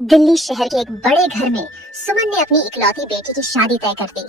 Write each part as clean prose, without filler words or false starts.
दिल्ली शहर के एक बड़े घर में सुमन ने अपनी इकलौती बेटी की शादी तय कर दी,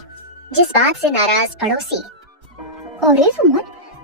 जिस बात से नाराज पड़ोसी। अरे सुमन,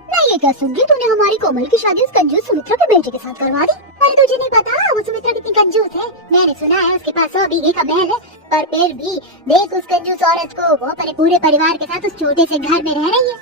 मैं ये क्या सुन रही, तूने हमारी कोमल की शादी उस कंजूस सुमित्रा के बेटे के साथ करवा दी। अरे तुझे नहीं पता वो सुमित्रा कितनी कंजूस है। मैंने सुना है उसके पास 100 बीघे का महल है, पर फिर भी देख उस कंजूस औरत को, वो अपने पूरे परिवार के साथ उस छोटे से घर में रह रही है।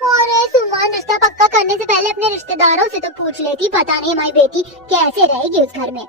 अरे सुमन, रिश्ता पक्का करने से पहले अपने रिश्तेदारों से तो पूछ लेती, पता नहीं हमारी बेटी कैसे रहेगी उस घर में।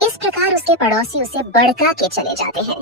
इस प्रकार उसके पड़ोसी उसे भड़का के चले जाते हैं,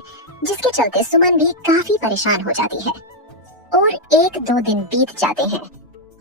जिसके चलते सुमन भी काफी परेशान हो जाती है। और 1-2 दिन बीत जाते हैं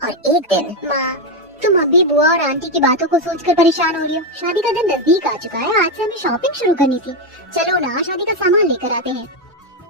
और एक दिन। माँ, तुम अभी बुआ और आंटी की बातों को सोचकर परेशान हो रही हो। शादी का दिन नजदीक आ चुका है, आज से हमें शॉपिंग शुरू करनी थी। चलो ना, शादी का सामान लेकर आते हैं।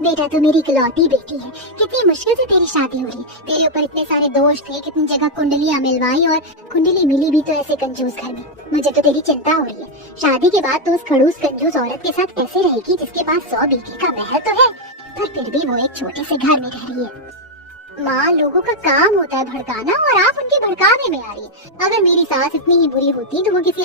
बेटा, तू मेरी इकलौती बेटी है, कितनी मुश्किल से तेरी शादी हो रही। तेरे ऊपर इतने सारे दोष थे, कितनी जगह कुंडलियां मिलवाई और कुंडली मिली भी तो ऐसे कंजूस घर में। मुझे तो तेरी चिंता हो रही है। शादी के बाद तो उस खड़ूस कंजूस औरत के साथ कैसे रहेगी, जिसके पास 100 बीघे का महल तो है, पर फिर भी वो एक छोटे से घर में रह रही है। माँ, लोगों का काम होता है भड़काना, और आप उनके भड़कावे में आ रही है। अगर मेरी सास इतनी ही बुरी होती तो वो किसी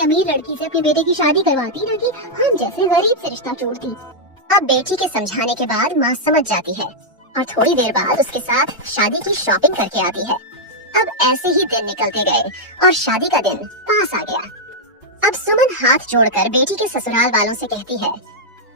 अमीर लड़की से अपने बेटे की शादी करवाती, ना कि हम जैसे गरीब से रिश्ता जोड़ती। अब बेटी के समझाने के बाद माँ समझ जाती है और थोड़ी देर बाद उसके साथ शादी की शॉपिंग करके आती है। अब ऐसे ही दिन निकलते गए और शादी का दिन पास आ गया। अब सुमन हाथ जोड़कर बेटी के ससुराल वालों से कहती है,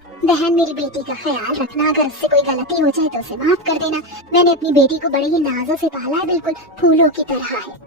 बहन, मेरी बेटी का ख्याल रखना, अगर उससे कोई गलती हो जाए तो उसे माफ कर देना। मैंने अपनी बेटी को बड़े ही नाजों से पाला है, बिल्कुल फूलों की तरह है।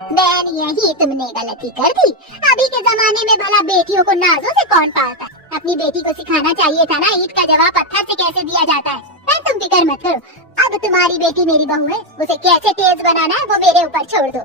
बहन, यही तुमने गलती कर दी। अभी के जमाने में भला बेटियों को नाजों से कौन पालता है। अपनी बेटी को सिखाना चाहिए था ना, ईंट का जवाब पत्थर से कैसे दिया जाता है। तुम फिक्र मत करो, अब तुम्हारी बेटी मेरी बहू है, उसे कैसे तेज बनाना है वो मेरे ऊपर छोड़ दो।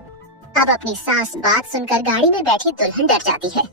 अब अपनी सास बात सुनकर गाड़ी में बैठी दुल्हन डर जाती है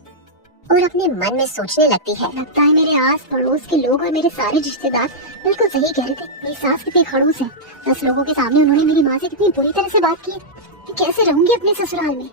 और अपने मन में सोचने लगती है, लगता है मेरे आस पड़ोस के लोग और मेरे सारे रिश्तेदार बिल्कुल सही कह रहे थे। मेरी सास कितनी खड़ूस है। 10 लोगों के सामने उन्होंने मेरी माँ से कितनी बुरी तरह से बात की है। कैसे रहूंगी अपने ससुराल में।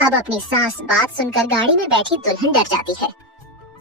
अब अपनी सास बात सुनकर गाड़ी में बैठी दुल्हन डर जाती है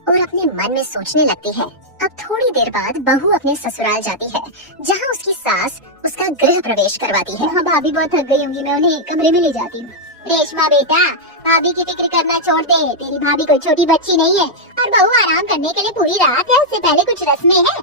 और अपने मन में सोचने लगती है। अब थोड़ी देर बाद बहू अपने ससुराल जाती है, जहाँ उसकी सास उसका गृह प्रवेश करवाती है। हाँ भाभी, बहुत थक गई होंगी, मैं उन्हें कमरे में ले जाती हूँ। रेशमा बेटा, भाभी की फिक्र करना छोड़ दे। तेरी भाभी कोई छोटी बच्ची नहीं है, और बहू आराम करने के लिए पूरी रात है। उससे पहले कुछ रस्में हैं,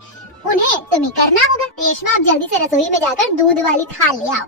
उन्हें तुम्हें करना होगा। रेशमा, अब जल्दी से रसोई में जाकर दूध वाली थाल ले आओ।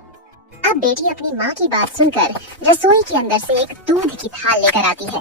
अब बेटी अपनी माँ की बात सुनकर रसोई के अंदर से एक दूध की थाल लेकर आती है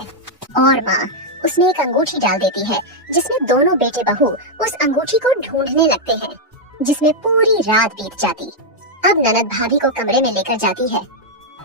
और माँ उसमें एक अंगूठी डाल देती है, जिसमें दोनों बेटे बहू उस अंगूठी को ढूंढने लगते हैं, जिसमें पूरी रात बीत जाती। अब ननद भाभी को कमरे में लेकर जाती है।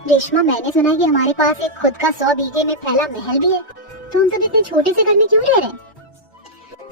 रेशमा, मैंने सुना कि हमारे पास एक खुद का 100 बीघे में फैला महल भी है, तो हम सब इतने छोटे से घर में क्यों रह रहे हैं?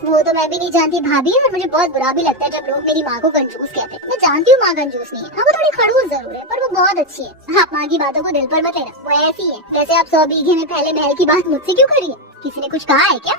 वो तो मैं भी नहीं जानती भाभी, और मुझे बहुत बुरा भी लगता है जब लोग मेरी माँ को कंजूस कहते हैं। मैं जानती हूँ माँ कंजूस नहीं है, हाँ वो थोड़ी खड़ूस जरूर है, पर वो बहुत अच्छी है। आप माँ की बातों को दिल पर मत लेना, वो ऐसी है। वैसे आप 100 बीघे में फैले महल की बात मुझसे क्यों करी है? किसी ने कुछ कहा है क्या?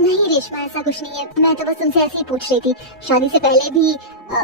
नहीं रेशमा, ऐसा कुछ नहीं है। मैं तो बस उनसे ऐसे ही पूछ रही थी। शादी से पहले भी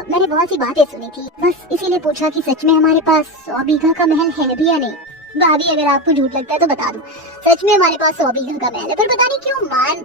मैंने बहुत सी बातें सुनी थी, बस इसीलिए पूछा कि सच में हमारे पास 100 बीघा का महल है भी या नहीं। भाभी, अगर आपको झूठ लगता है तो बता दूं, सच में हमारे पास 100 बीघा का महल है, पर पता नहीं क्यों माँ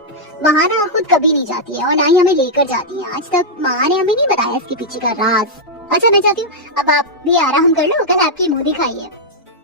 वहाँ ना खुद कभी नहीं जाती है और ना ही हमें लेकर जाती है। आज तक माँ ने हमें नहीं बताया इसके पीछे का राज। अच्छा, मैं चाहती हूँ अब आप भी आराम कर लो, कल आपकी मुँह दिखाई है।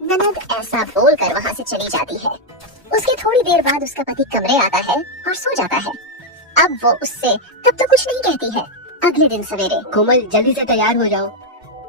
ननद ऐसा बोलकर वहाँ से चली जाती है। उसके थोड़ी देर बाद उसका पति कमरे आता है और सो जाता है। अब वो उससे तब तो कुछ नहीं कहती है। अगले दिन सवेरे, कोमल, जल्दी से तैयार हो जाओ,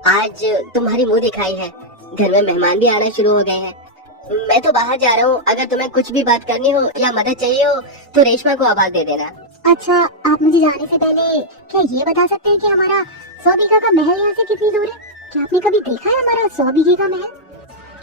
आज तुम्हारी मुंह दिखाई है। घर में मेहमान भी आना शुरू हो गए हैं। मैं तो बाहर जा रहा हूँ, अगर तुम्हें कुछ भी बात करनी हो या मदद चाहिए हो तो रेशमा को आवाज दे देना। अच्छा, आप मुझे जाने से पहले क्या ये बता सकते हैं कि हमारा 100 बीघा का महल यहाँ से कितनी दूर है? क्या आपने कभी देखा है हमारा 100 बीघे का महल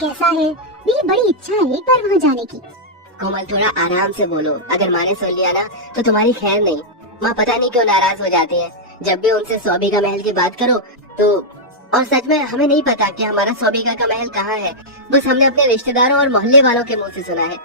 कैसा है? मेरी बड़ी इच्छा है एक बार वहाँ जाने की। कोमल, थोड़ा आराम से बोलो, अगर माँ ने सुन लिया ना तो तुम्हारी खैर नहीं। माँ पता नहीं क्यों नाराज हो जाती है जब भी उनसे 100 बीघा महल की बात करो तो। और सच में हमें नहीं पता कि हमारा 100 बीघा का महल कहाँ है, बस हमने अपने रिश्तेदारों और मोहल्ले वालों के मुंह से सुना है।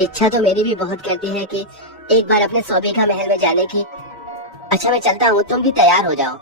इच्छा तो मेरी भी बहुत करती है कि एक बार अपने 100 बीघा महल में जाने की। अच्छा, मैं चलता हूँ, तुम भी तैयार हो जाओ।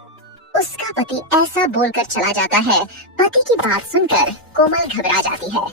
उसका पति ऐसा बोलकर चला जाता है। पति की बात सुनकर कोमल घबरा जाती है।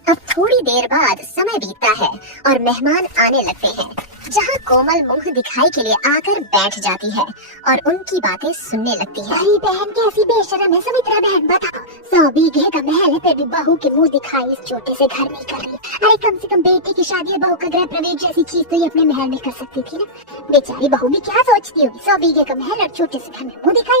अब थोड़ी देर बाद समय बीतता है और मेहमान आने लगते हैं। जहाँ कोमल मुंह दिखाई के लिए आकर बैठ जाती है और उनकी बातें सुनने लगती है। अरे बहन कैसी बेशरम है सुमित्रा बहन, बताओ 100 बीघे का महल है फिर भी बहू के मुंह दिखाई इस छोटे से घर में कर रही है। अरे कम से कम बेटी की शादी है, बहू का गृह प्रवेश जैसी चीज तो ये अपने महल में कर सकती थी ना। बेचारी बहू भी क्या सोचती होगी, 100 बीघे का महल और छोटे से घर में मुंह दिखाई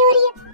हो रही है।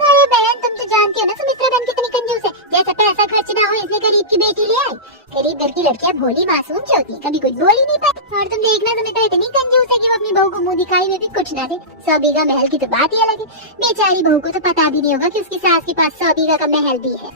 अरे बहन तुम तो जानती हो ना सुमित्रा बहन कितनी कंजूस है, जैसा पैसा खर्च ना हो इसलिए गरीब की बेटी ले आई। गरीब घर की लड़कियां भोली मासूम जो होती है, कभी कुछ बोल ही नहीं पाती। और तुम देखना सुमित्रा इतनी कंजूस है कि वो अपनी बहू को मुंह दिखाई में भी कुछ ना दे। 100 बीघा महल की तो बात ही अलग है, बेचारी बहू को तो पता भी नहीं होगा कि उसकी सास के पास 100 बीघा का महल भी है।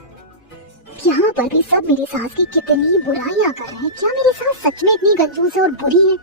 यहाँ पर भी सब मेरी सास की कितनी बुराइयां कर रहे हैं। क्या मेरी सास सच में इतनी कंजूस है और बुरी है?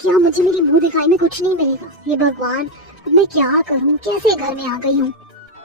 क्या मुझे मेरी मुंह दिखाई में कुछ नहीं मिलेगा? ये भगवान मैं क्या करूँ, कैसे घर में आ गई हूँ।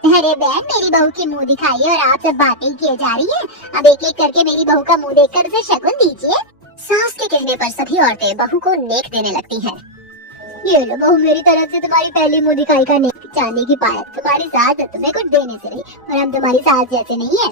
अरे बहन मेरी बहू की मुंह दिखाई है और आप सब बातें किए जा रही है। अब एक एक करके मेरी बहू का मुंह देखकर उसे शगुन दीजिए। सास के कहने पर सभी औरतें बहू को नेक देने लगती हैं। ये लो बहू मेरी तरफ से तुम्हारी पहली मुंह दिखाई का नेक, चांदी की पायल। तुम्हारी सास है, तुम्हें कुछ देने से रही और हम तुम्हारी सास जैसे नहीं है।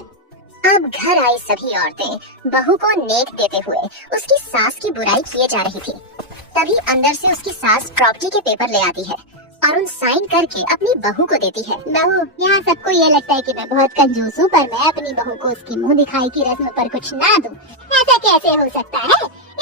अब घर आई सभी औरतें बहू को नेक देते हुए उसकी सास की बुराई किए जा रही थी। तभी अंदर से उसकी सास प्रॉपर्टी के पेपर ले आती है और उन साइन करके अपनी बहू को देती है। बहू यहाँ सबको ये लगता है कि मैं बहुत कंजूस हूँ, पर मैं अपनी बहू को उसकी मुंह दिखाई की रस्म पर कुछ ना दूं, ऐसा कैसे हो सकता है?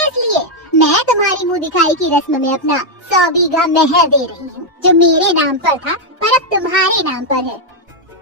इसलिए मैं तुम्हारी मुंह दिखाई की रस्म में अपना 100 बीघा महल दे रही हूँ, जो मेरे नाम पर था पर अब तुम्हारे नाम पर है।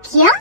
क्या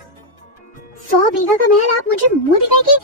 100 बीघा का महल आप मुझे मुंह दिखाई के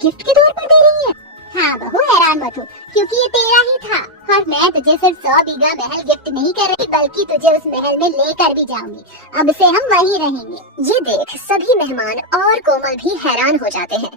गिफ्ट के तौर पर दे रही है? हाँ बहू हैरान मत हो, क्योंकि ये तेरा ही था और मैं तुझे सिर्फ 100 बीघा महल गिफ्ट नहीं कर रही बल्कि तुझे उस महल में लेकर भी जाऊंगी। अब से हम वहीं रहेंगे। ये देख सभी मेहमान और कोमल भी हैरान हो जाते हैं।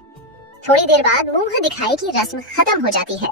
थोड़ी देर बाद मुंह दिखाई की रस्म खत्म हो जाती है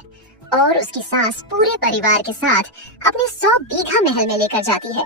और उसकी सास पूरे परिवार के साथ अपने 100 बीघा महल में लेकर जाती है,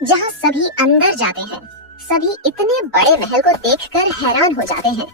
जहाँ सभी अंदर जाते हैं। सभी इतने बड़े महल को देखकर हैरान हो जाते हैं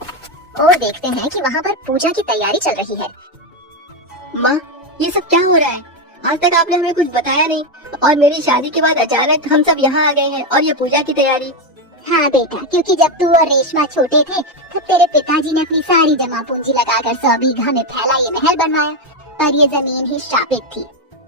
और देखते हैं कि वहाँ पर पूजा की तैयारी चल रही है। माँ ये सब क्या हो रहा है? आज तक आपने हमें कुछ बताया नहीं और मेरी शादी के बाद अचानक हम सब यहाँ आ गए हैं और ये पूजा की तैयारी। हाँ बेटा, क्योंकि जब तू और रेशमा छोटे थे तब तेरे पिताजी ने अपनी सारी जमा पूंजी लगाकर 100 बीघा में फैला ये महल बनवाया, पर ये जमीन ही श्रापित थी।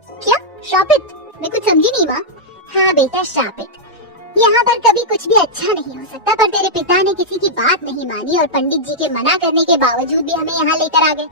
क्या श्रापित? मैं कुछ समझी नहीं माँ। हाँ बेटा श्रापित। यहाँ पर कभी कुछ भी अच्छा नहीं हो सकता, पर तेरे पिता ने किसी की बात नहीं मानी और पंडित जी के मना करने के बावजूद भी हमें यहाँ लेकर आ गए।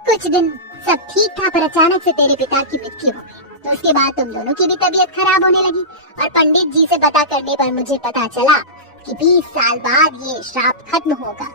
कुछ दिन सब ठीक था, पर अचानक से तेरे पिता की मृत्यु हो गई। तो उसके बाद तुम दोनों की भी तबीयत खराब होने लगी और पंडित जी से पता करने पर मुझे पता चला कि 20 साल बाद ये श्राप खत्म होगा,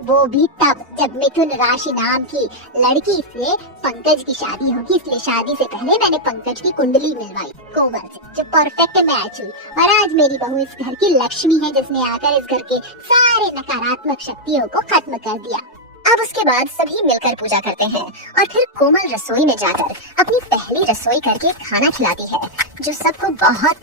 वो भी तब जब मिथुन राशि नाम की लड़की से पंकज की शादी होगी। इसलिए शादी से पहले मैंने पंकज की कुंडली मिलवाई कोमल से, जो परफेक्ट मैच हुई और आज मेरी बहू इस घर की लक्ष्मी है, जिसने आकर इस घर के सारे नकारात्मक शक्तियों को खत्म कर दिया। अब उसके बाद सभी मिलकर पूजा करते हैं और फिर कोमल रसोई में जाकर अपनी पहली रसोई करके खाना खिलाती है, जो सबको बहुत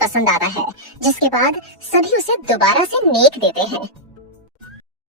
पसंद आता है। जिसके बाद सभी उसे दोबारा से नेक देते हैं।